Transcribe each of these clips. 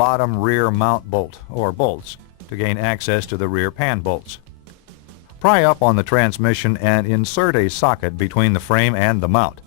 bottom rear mount bolt, or bolts, to gain access to the rear pan bolts. Pry up on the transmission and insert a socket between the frame and the mount.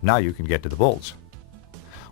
Now you can get to the bolts.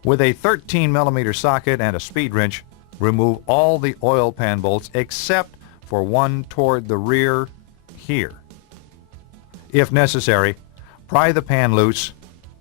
With a 13mm socket and a speed wrench, remove all the oil pan bolts except for one toward the rear here. If necessary, pry the pan loose,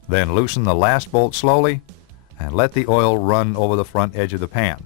then loosen the last bolt slowly and let the oil run over the front edge of the pan.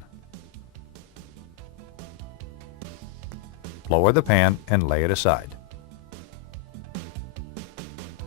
Lower the pan and lay it aside.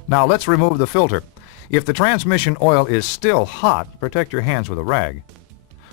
Now let's remove the filter. If the transmission oil is still hot, protect your hands with a rag.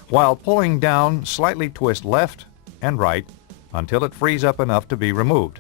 While pulling down, slightly twist left and right until it frees up enough to be removed.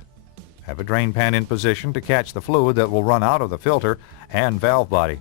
Have a drain pan in position to catch the fluid that will run out of the filter and valve body.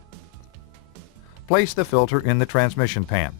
Place the filter in the transmission pan.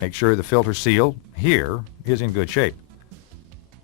Make sure the filter seal here is in good shape.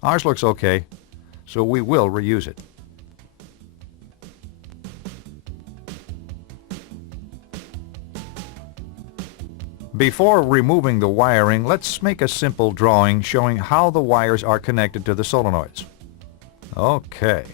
Ours looks okay, so we will reuse it. Before removing the wiring, let's make a simple drawing showing how the wires are connected to the solenoids. Okay.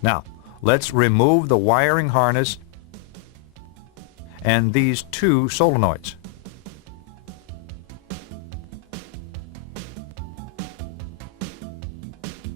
Now, let's remove the wiring harness and these two solenoids.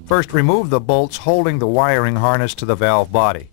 First, remove the bolts holding the wiring harness to the valve body.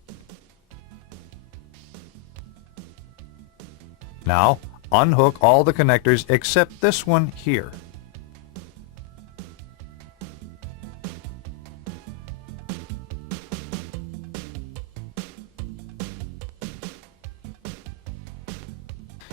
Now, unhook all the connectors except this one here.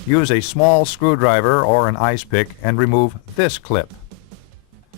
Use a small screwdriver or an ice pick and remove this clip.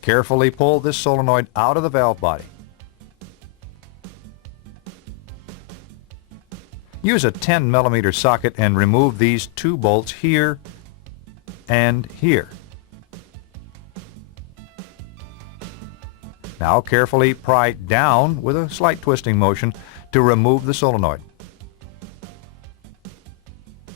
Carefully pull this solenoid out of the valve body. Use a 10mm socket and remove these two bolts here and here. Now carefully pry down with a slight twisting motion to remove the solenoid.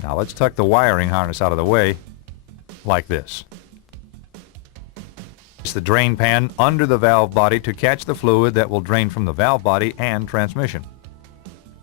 Now let's tuck the wiring harness out of the way, like this. Place the drain pan under the valve body to catch the fluid that will drain from the valve body and transmission.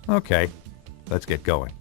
Okay, let's get going.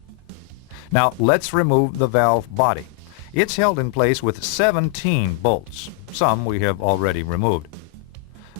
Now let's remove the valve body. It's held in place with 17 bolts. Some we have already removed.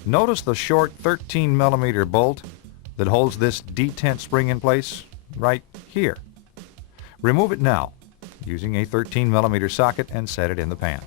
Notice the short 13mm bolt that holds this detent spring in place right here. Remove it now using a 13mm socket and set it in the pan.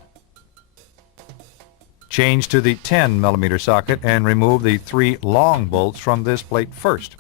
Change to the 10mm socket and remove the 3 long bolts from this plate first.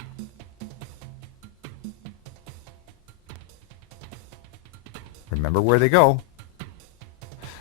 Remember where they go.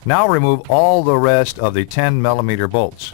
Now remove all the rest of the 10mm bolts.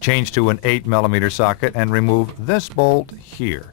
Change to an 8mm socket and remove this bolt here.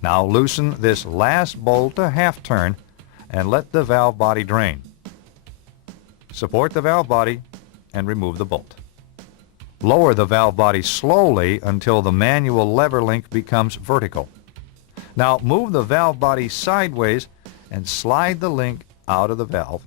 Now loosen this last bolt a half turn and let the valve body drain. Support the valve body and remove the bolt. Lower the valve body slowly until the manual lever link becomes vertical. Now move the valve body sideways and slide the link out of the valve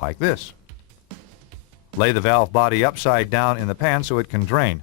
like this. Lay the valve body upside down in the pan so it can drain.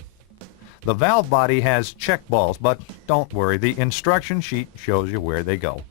The valve body has check balls, but don't worry, the instruction sheet shows you where they go.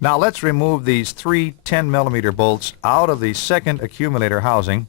Now let's remove these 3 10mm bolts out of the second accumulator housing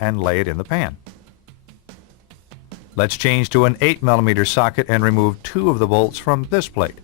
and lay it in the pan. Let's change to an 8mm socket and remove 2 of the bolts from this plate.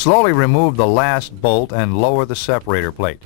Slowly remove the last bolt and lower the separator plate.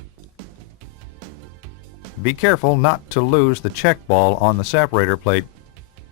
Be careful not to lose the check ball on the separator plate.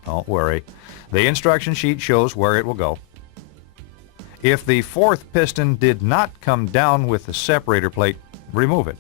Don't worry, the instruction sheet shows where it will go. If the 4th piston did not come down with the separator plate, remove it.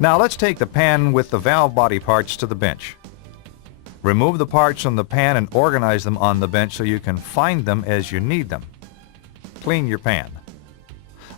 Now let's take the pan with the valve body parts to the bench. Remove the parts from the pan and organize them on the bench so you can find them as you need them. Clean your pan.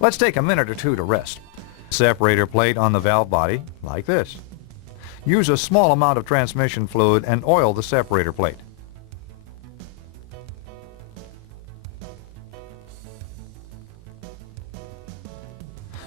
Let's take a minute or two to rest. Separator plate on the valve body, like this. Use a small amount of transmission fluid and oil the separator plate.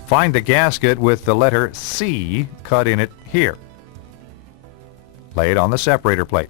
Find the gasket with the letter C cut in it here. Lay it on the separator plate.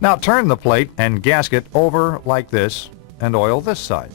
Now turn the plate and gasket over like this and oil this side.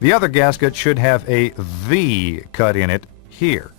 The other gasket should have a V cut in it here.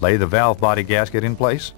Lay the valve body gasket in place.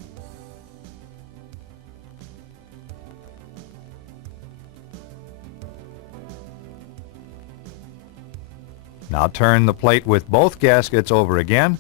Now turn the plate with both gaskets over again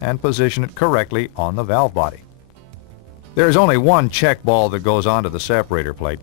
and position it correctly on the valve body. There is only one check ball that goes onto the separator plate.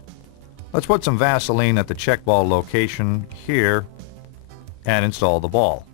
Let's put some Vaseline at the check ball location here and install the ball.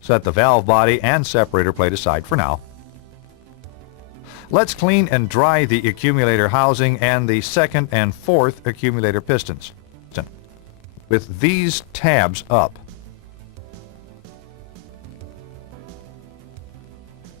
Set the valve body and separator plate aside for now. Let's clean and dry the accumulator housing and the second and fourth accumulator pistons with these tabs up.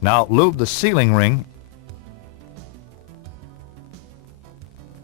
Now lube the sealing ring.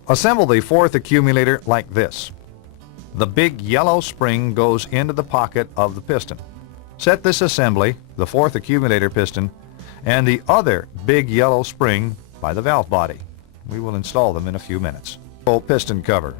Assemble the fourth accumulator like this. The big yellow spring goes into the pocket of the piston. Set this assembly, the fourth accumulator piston, and the other big yellow spring by the valve body. We will install them in a few minutes. Piston cover.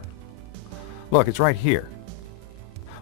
Look, it's right here.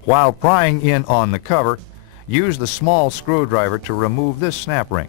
While prying in on the cover, use the small screwdriver to remove this snap ring.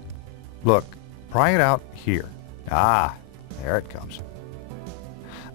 Look, pry it out here. Ah, there it comes.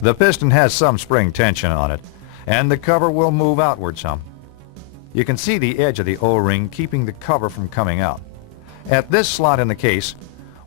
The piston has some spring tension on it, and the cover will move outward some. You can see the edge of the O-ring keeping the cover from coming out. At this slot in the case,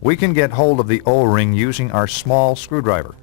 we can get hold of the O-ring using our small screwdriver.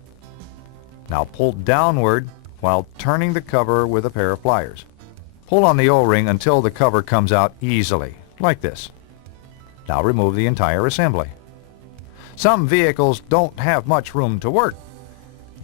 Now pull downward while turning the cover with a pair of pliers. Pull on the O-ring until the cover comes out easily, like this. Now remove the entire assembly. Some vehicles don't have much room to work.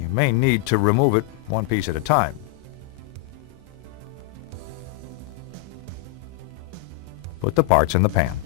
You may need to remove it one piece at a time. Put the parts in the pan.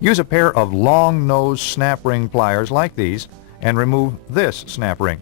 Use a pair of long nose snap ring pliers like these and remove this snap ring.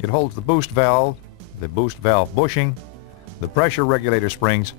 It holds the boost valve bushing, the pressure regulator springs,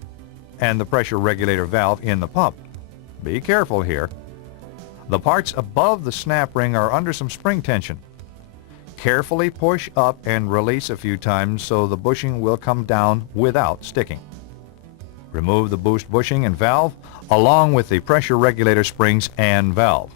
and the pressure regulator valve in the pump. Be careful here. The parts above the snap ring are under some spring tension. Carefully push up and release a few times so the bushing will come down without sticking. Remove the boost bushing and valve along with the pressure regulator springs and valve.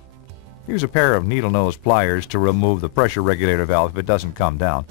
Use a pair of needle nose pliers to remove the pressure regulator valve if it doesn't come down.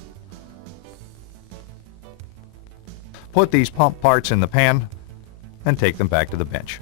Put these pump parts in the pan and take them back to the bench.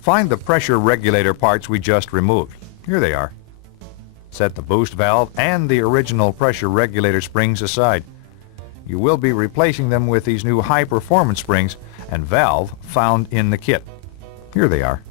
Find the pressure regulator parts we just removed. Here they are. Set the boost valve and the original pressure regulator springs aside. You will be replacing them with these new high-performance springs and valve found in the kit. Here they are.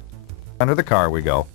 Under the car we go.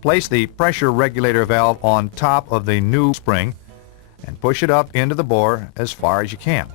Place the pressure regulator valve on top of the new spring and push it up into the bore as far as you can.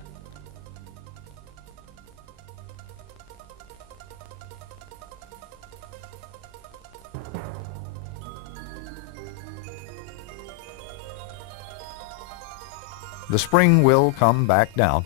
The spring will come back down.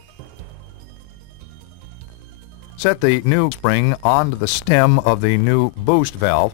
Set the new spring onto the stem of the new boost valve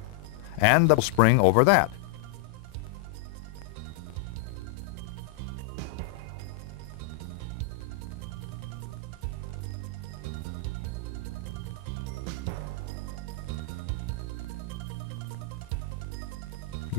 and the spring over that.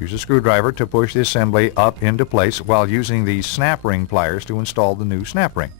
Use a screwdriver to push the assembly up into place while using the snap ring pliers to install the new snap ring.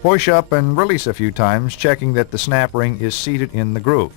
Push up and release a few times, checking that the snap ring is seated in the groove.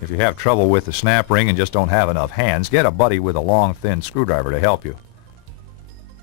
If you have trouble with the snap ring and just don't have enough hands, get a buddy with a long, thin screwdriver to help you.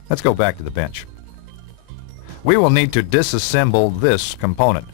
Let's go back to the bench. We will need to disassemble this component.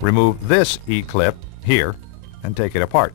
Remove this E-clip here and take it apart.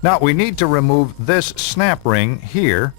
Now we need to remove this snap ring here .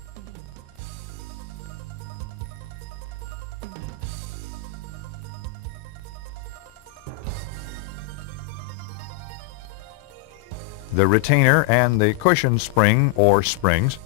The retainer and the cushion spring or springs.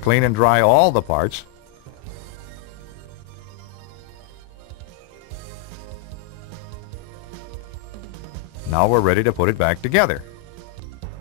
Clean and dry all the parts. Now we're ready to put it back together.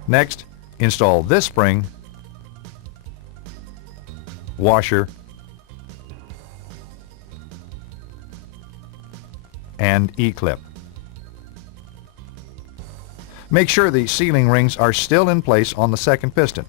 Next, install this spring, washer, and E-clip. Make sure the sealing rings are still in place on the second piston.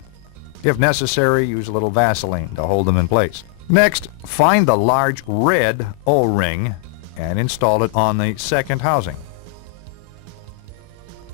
If necessary, use a little Vaseline to hold them in place. Next, find the large red O-ring and install it on the second housing.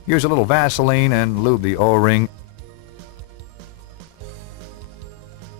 Use a little Vaseline and lube the O-ring.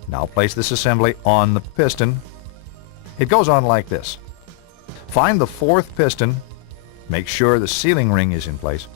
Now place this assembly on the piston. It goes on like this. Find the fourth piston. Make sure the sealing ring is in place.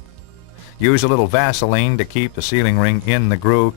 Use a little Vaseline to keep the sealing ring in the groove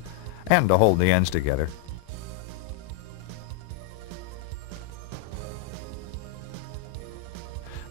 and to hold the ends together.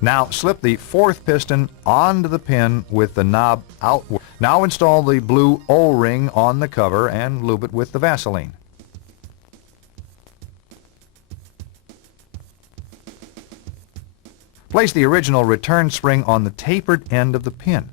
Now slip the fourth piston onto the pin with the knob outward. Now install the blue O-ring on the cover and lube it with the Vaseline. Place the original return spring on the tapered end of the pin.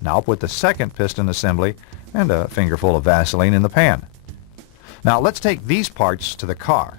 Now put the second piston assembly and a fingerful of Vaseline in the pan. Now let's take these parts to the car.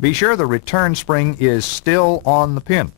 Be sure the return spring is still on the pin.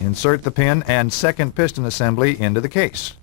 Insert the pin and second piston assembly into the case.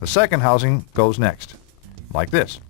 The second housing goes next, like this.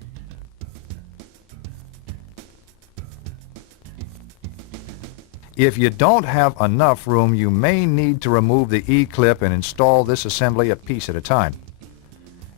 If you don't have enough room, you may need to remove the E-clip and install this assembly a piece at a time.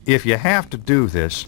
If you have to do this,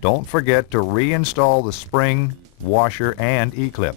don't forget to reinstall the spring, washer, and E-clip.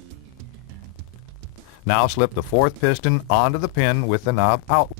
Now slip the fourth piston onto the pin with the knob out.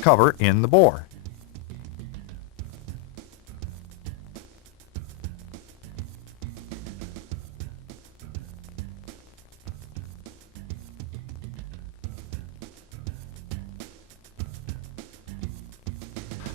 Cover in the bore.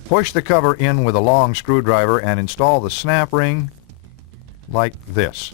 Push the cover in with a long screwdriver and install the snap ring like this.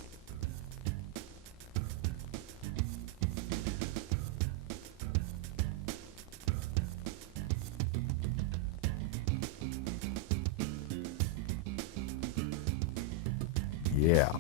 Yeah,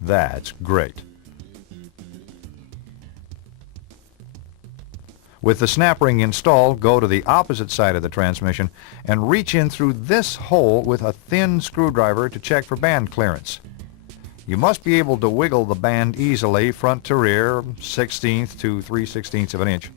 that's great. With the snap ring installed, go to the opposite side of the transmission and reach in through this hole with a thin screwdriver to check for band clearance. You must be able to wiggle the band easily front to rear, 1/16 to 3/16 of an inch.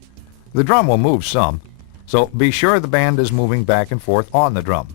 The drum will move some, so be sure the band is moving back and forth on the drum.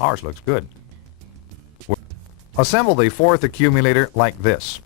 Ours looks good. Assemble the fourth accumulator like this.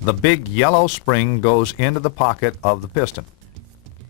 The big yellow spring goes into the pocket of the piston.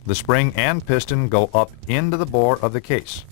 The spring and piston go up into the bore of the case.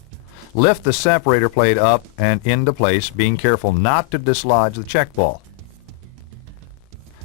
Lift the separator plate up and into place, being careful not to dislodge the check ball.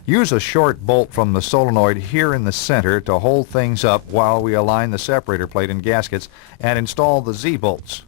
Use a short bolt from the solenoid here in the center to hold things up while we align the separator plate and gaskets and install the Z-bolts.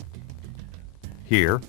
Here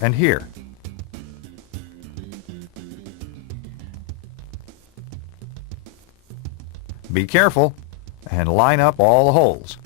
and here. Be careful and line up all the holes.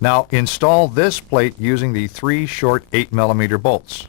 Now install this plate using the 3 short 8mm bolts.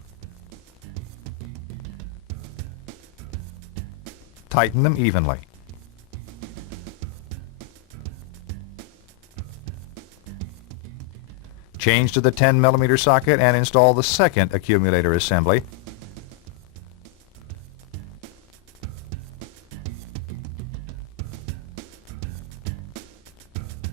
Tighten them evenly. Change to the 10mm socket and install the second accumulator assembly.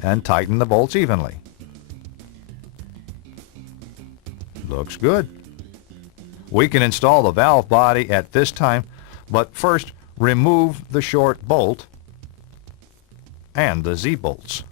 And tighten the bolts evenly. Looks good. We can install the valve body at this time, but first remove the short bolt and the Z-bolts.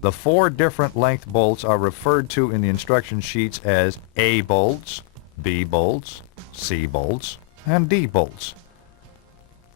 The 4 different length bolts are referred to in the instruction sheets as A bolts, B bolts, C bolts, and D bolts.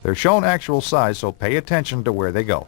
They're shown actual size, so pay attention to where they go.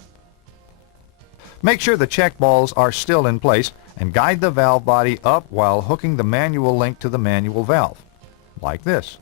Make sure the check balls are still in place and guide the valve body up while hooking the manual link to the manual valve, like this.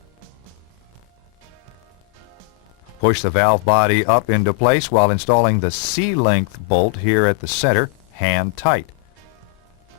Push the valve body up into place while installing the C-length bolt here at the center, hand tight.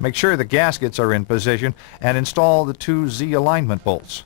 Make sure the gaskets are in position and install the 2 Z alignment bolts.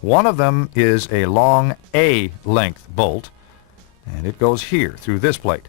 One of them is a long A-length bolt, and it goes here through this plate.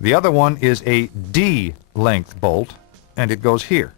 The other one is a D-length bolt, and it goes here.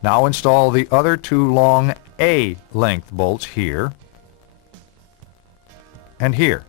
Now install the other 2 long A-length bolts here and here.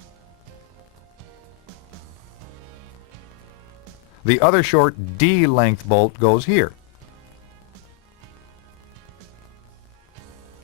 The other short D-length bolt goes here.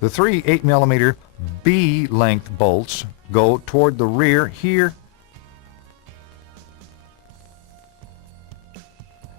The 3 8mm B-length bolts go toward the rear here,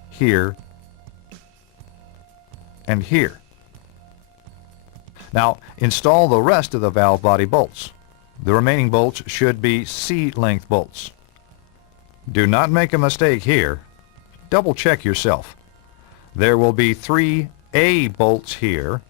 here, and here. Now install the rest of the valve body bolts. The remaining bolts should be C-length bolts. Do not make a mistake here. Double check yourself. There will be 3 A bolts here,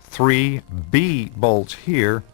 3 B bolts here,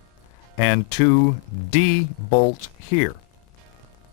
and 2 D bolts here.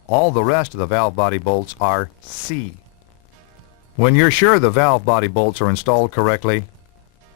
All the rest of the valve body bolts are C. When you're sure the valve body bolts are installed correctly,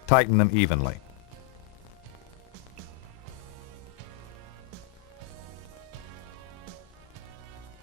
tighten them evenly.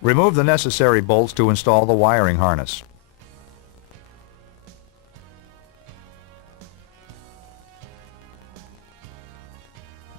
Remove the necessary bolts to install the wiring harness.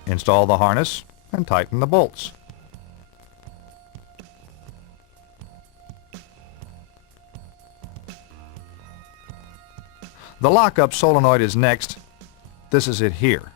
Install the harness and tighten the bolts. The lockup solenoid is next. This is it here.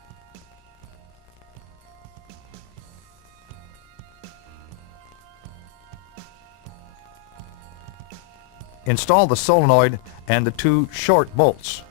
Install the solenoid and the 2 short bolts.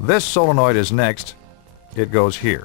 This solenoid is next. It goes here.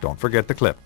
Don't forget the clip.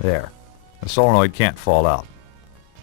There. The solenoid can't fall out.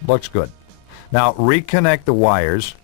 Looks good. Now reconnect the wires.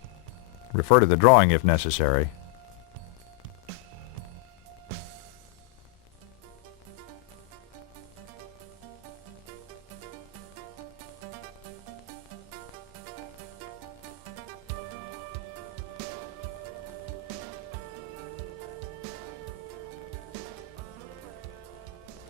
Refer to the drawing if necessary.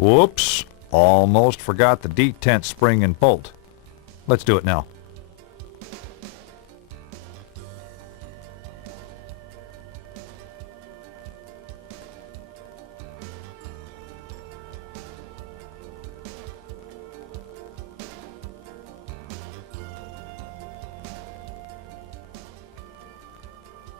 Whoops! Almost forgot the detent spring and bolt. Let's do it now.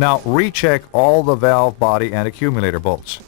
Now recheck all the valve body and accumulator bolts.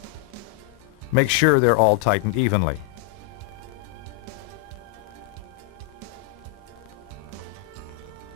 Make sure they're all tightened evenly.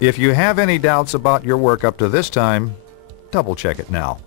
If you have any doubts about your work up to this time, double check it now.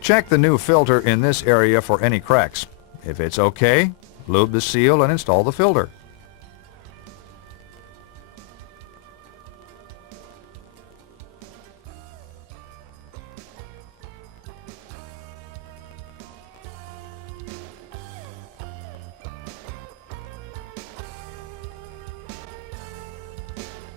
Check the new filter in this area for any cracks. If it's okay, lube the seal and install the filter.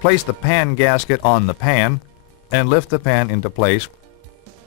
Place the pan gasket on the pan and lift the pan into place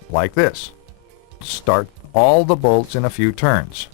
like this. Start all the bolts in a few turns.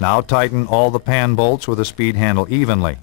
Now tighten all the pan bolts with a speed handle evenly.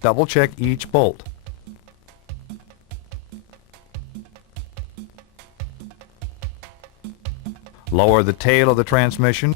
Double check each bolt. Lower the tail of the transmission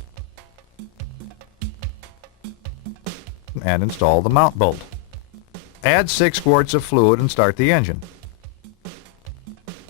and install the mount bolt. Add 6 quarts of fluid and start the engine.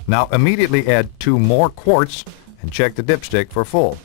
Now immediately add 2 more quarts and check the dipstick for full.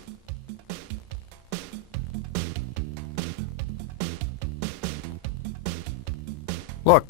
Look,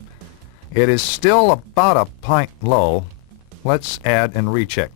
it is still about a pint low. Let's add and recheck.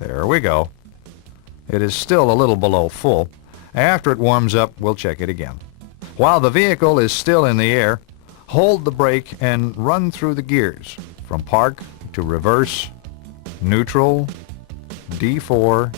There we go. It is still a little below full. After it warms up, we'll check it again. While the vehicle is still in the air, hold the brake and run through the gears from park to reverse, neutral, D4,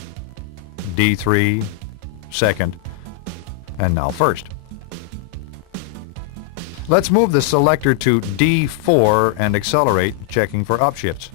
D3, second, and now first. Let's move the selector to D4 and accelerate, checking for upshifts.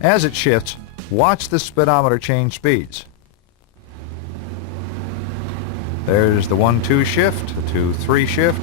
As it shifts, watch the speedometer change speeds. There's the 1-2 shift, the 2-3 shift,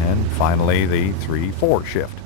and finally the 3-4 shift.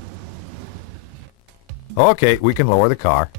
Okay, we can lower the car.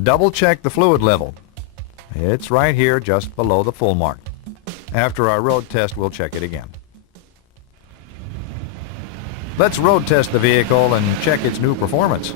Double check the fluid level. It's right here just below the full mark. After our road test, we'll check it again. Let's road test the vehicle and check its new performance.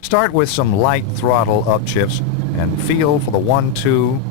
Start with some light throttle upshifts and feel for the 1-2,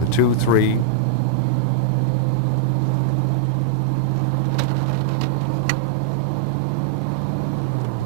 the 2-3,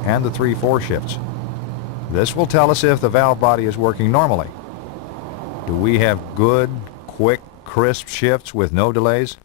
and the 3-4 shifts. This will tell us if the valve body is working normally. Do we have good, quick, crisp shifts with no delays?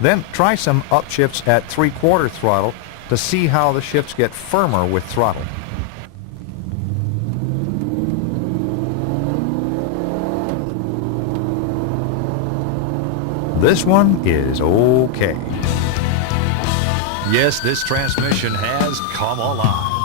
Then try some upshifts at 3/4 throttle to see how the shifts get firmer with throttle. This one is okay. Yes, this transmission has come alive.